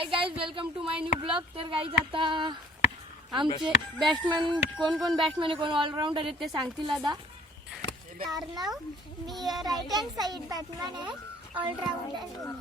High guys, welcome to my new blog. तर guys आता आमचे बॅट्समॅन कोण बॅट्समॅन कोण ऑलराऊंडर आहेत ते सांगतील आता. अर्णव, मी राईट हँड साइड बॅट्समॅन आहे, ऑलराऊंडर.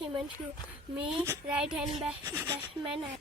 हिमांशू, मी राईट हँड बॅट्समॅन आहे.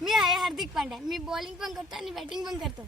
मी आहे हार्दिक पांड्या, मी बॉलिंग पण करतो आणि बॅटिंग पण करतो.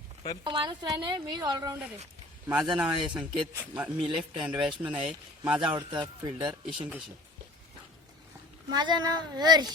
मानस राणे, मी ऑलराऊंडर आहे. माझं नाव आहे संकेत, मी लेफ्ट हँड बॅट्समन आहे. माझा आवडता फिल्डर ईशान किशन. माझं नाव हर्ष,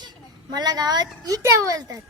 मला गावात इट्या बोलतात.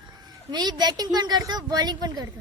मी बॅटिंग पण करतो, बॉलिंग पण करतो.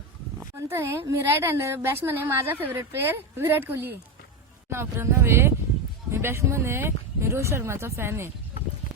म्हणतो नाही, मी राईट हँड बॅट्समन आहे. माझा फेवरेट प्लेअर विराट कोहली आहे. नाव प्रणव आहे, मी बॅट्समन आहे. मी रोहित शर्माचा फॅन आहे.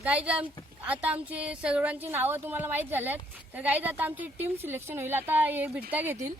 गाईज आता आमची सर्वांची नावं तुम्हाला माहीत झाल्यात. तर गाईज आता आमची टीम सिलेक्शन होईल. आता हे भिडता घेतील.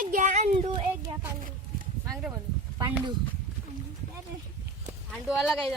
एक घ्या अंडू, एक घ्या पांडू. सांग रे मला. पांडू अंडू आला गाईज.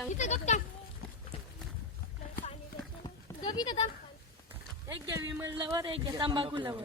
एक घ्या विमल लवर, एक घ्या तंबाखू लवर.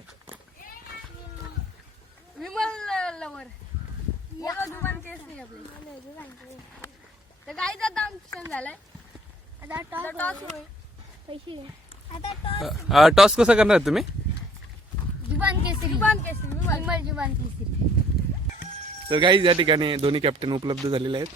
विमल लवर जुबान केस नाही आपले. तर गाईज आता आमचं झालंय. आता टॉस होईल. पैसे घ्या. आता टॉस टॉस कसं करणार तुम्ही? जुबान केसरी, विमल जुबान केसरी. तर काही या ठिकाणी दोन्ही कॅप्टन उपलब्ध झालेले आहेत.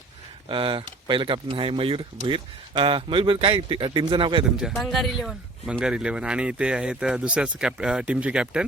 पहिलं कॅप्टन आहे मयूर भोईर. मयूर भोईर, काय टीमचं नाव काय तुमच्या? बंगार 11. बंगार 11. आणि ते आहेत दुसऱ्याच टीमचे कॅप्टन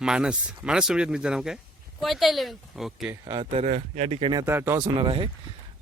मानस. तुमच्या नाव काय? कोयता 11. ओके. तर या ठिकाणी आता टॉस होणार आहे.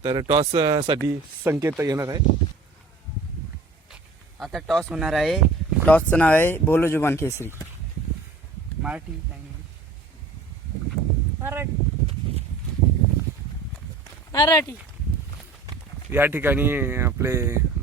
तर टॉस साठी संकेत येणार आहे. आता टॉस होणार आहे. टॉसचं नाव आहे बोलो जुबान केसरी. मराठी मराठी. या ठिकाणी आपले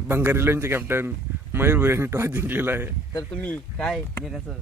बंगार 11चे कॅप्टन मयूर भोईरने टॉस जिंकलेला आहे. तर तुम्ही काय घेण्याचं?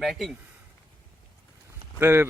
बॅटिंग. तर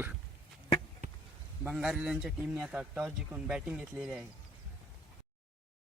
बंगारील्यांच्या टीमने आता टॉस जिंकून बॅटिंग घेतलेली आहे.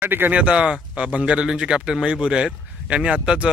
या ठिकाणी आता बंगार 11चे कॅप्टन मयूर भोईर आहेत. यांनी आत्ताच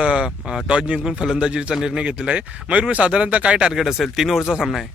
टॉस जिंकून फलंदाजीचा निर्णय घेतलेला आहे. मयूर भोईर, साधारणतः काय टार्गेट असेल? 3 ओव्हरचा सामना आहे.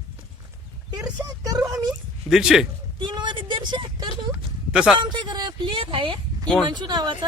150 करू आम्ही. 150. 3 वर 150 करू. तसा आमच्या घरी प्लेयर आहे हिमांशू नावाचा.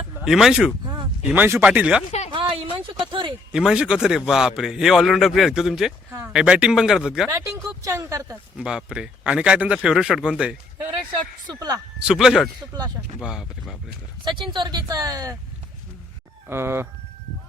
हिमांशू पाटील का? हा, हिमांशू कथोरे. हिमांशू कथोरे. बापरे, हे ऑलराऊंडर प्लेअर आहेत का तुमचे? हा. बॅटिंग पण करतात का? बॅटिंग खूप छान करतात. बापरे. आणि काय त्यांचा फेवरेट शॉट कोणता आहे? फेवरेट शॉट सुपला सुपला शॉट. शॉट. बापरे. सचिन चोरगेचा.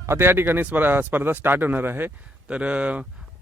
आता या ठिकाणी स्पर्धा स्टार्ट होणार आहे. तर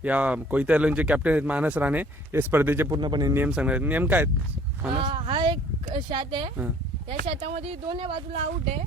या कोयता 11चे कॅप्टन आहेत मानस राणे. हे स्पर्धेचे पूर्णपणे नियम सांगणार आहेत. नियम काय आहेत मानस? हा एक शात आहे. हं. या शातामध्ये दोन्ही बाजूला आउट आहे,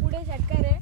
पुढे षटकार आहे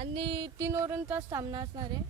आणि 3 ओव्हरचा सामना असणार आहे.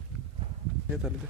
हे चालू दे.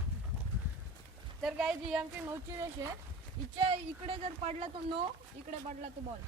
तर काय जी आमची नोची रेष आहे, हिच्या इकडे जर पडला तो नो, इकडे पडला तो बॉल.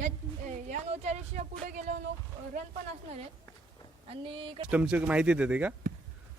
या नोच्या रेषेच्या पुढे गेल्यावर नो रन पण असणार आहेत. आणि तुमची माहिती देते का?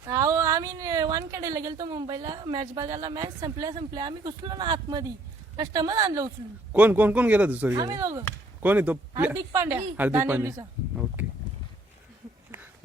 अहो, आम्ही वानखेडेला गेलतो मुंबईला मॅच बघायला. मॅच संपल्या आम्ही घुसलो ना आतमध्ये. कस्टमर आणलं उचलून. कोण गेला दुसरं? आम्ही दोघं. कोण आहे तो? हार्दिक पांड्या. हार्दिक दानिवलीचा. पांड्या. ओके.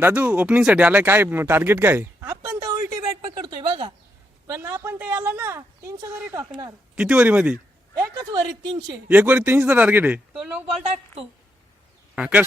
दादू, ओपनिंग साठी आलाय. काय टार्गेट काय आहे? आपण तर उलटी बॅट पकडतोय बघा, पण आपण ते याला ना 300 वरी टाकणार. किती वरी मध्ये? एकच वरीत 300. एक वरी 300चं टार्गेट आहे. तो 9 बॉल टाकतो. हा, कर.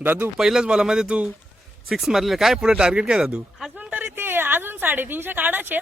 दादू, पहिल्याच बॉलामध्ये तू 6 मारले. काय पुढे टार्गेट काय दादू? अजून तरी ते 350 काढायचे.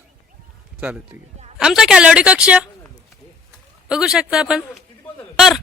चालेल, ठीक आहे. आमचा कॅलोरी कक्ष बघू शकता आपण. तर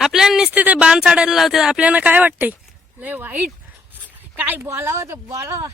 आपल्याला नुसते ते बाण चढायला लावते. आपल्याला काय वाटतंय? लय वाईट. काय बोलावं तर बोलावा.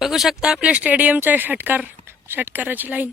बघू शकता आपल्या स्टेडियमच्या षटकाराची लाईन.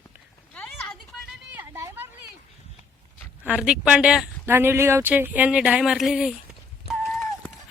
हार्दिक पांड्या दानिवली गावचे यांनी डाय मारलेले.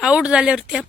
आऊट झाल्यावरती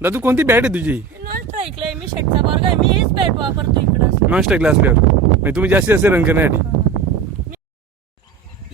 दादू, कोणती बॅट आहे तुझी? नॉन स्ट्राईकला मी षटचा वर्ग आहे. मी हेच बॅट वापरतो इकडं. नॉन स्ट्राईकला असल्यावर तुम्ही जास्तीत जास्त रन करण्यासाठी.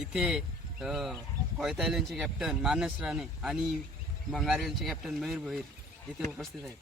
इथे कोयताईलचे कॅप्टन मानस राणे आणि भंगारेलचे कॅप्टन मयूर भोईर इथे उपस्थित आहेत.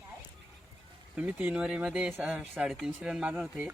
तुम्ही 3 ओव्हरीमध्ये 350 रन मारले होते.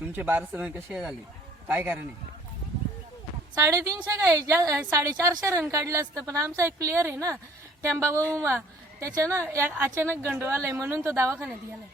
तुमचे 12 रन कसे झाले, काय कारण आहे? 350 काय 450 रन काढलं असतं, पण आमचा एक प्लेअर आहे ना टेम्बा बाबा, त्याच्या ना अचानक गंडू आलाय म्हणून तो दवाखान्यात गेलाय.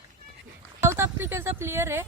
साऊथ आफ्रिकेचा प्लेअर आहे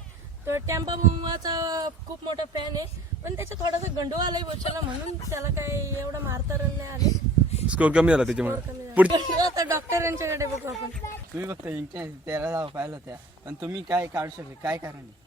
तो. टेम्बा बाबाचा खूप मोठा फॅन आहे, पण त्याचा थोडासा गंडू आलाय बोचाला म्हणून त्याला काही एवढा मारता रन नाही आले. स्कोर कमी झाला त्याच्यामुळे. पुढची आता डॉक्टरांच्याकडे बघू आपण. तुम्ही फक्त जिंकण्या 13 धावा पाहिल्या होत्या, पण तुम्ही काय काढू शकले, काय कारण आहे?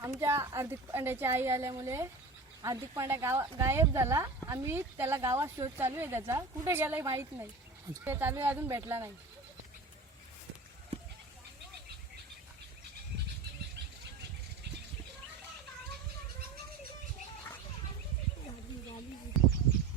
आमच्या हार्दिक पांड्याची आई आल्यामुळे हार्दिक पांड्या गायब झाला. आम्ही त्याला गावात शोध चालू आहे त्याचा, कुठे गेलाय माहित नाही. ते चालू आहे, अजून भेटला नाही.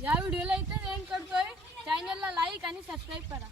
या व्हिडिओला इथेच एंड करतोय. चॅनलला लाईक आणि सबस्क्राईब करा.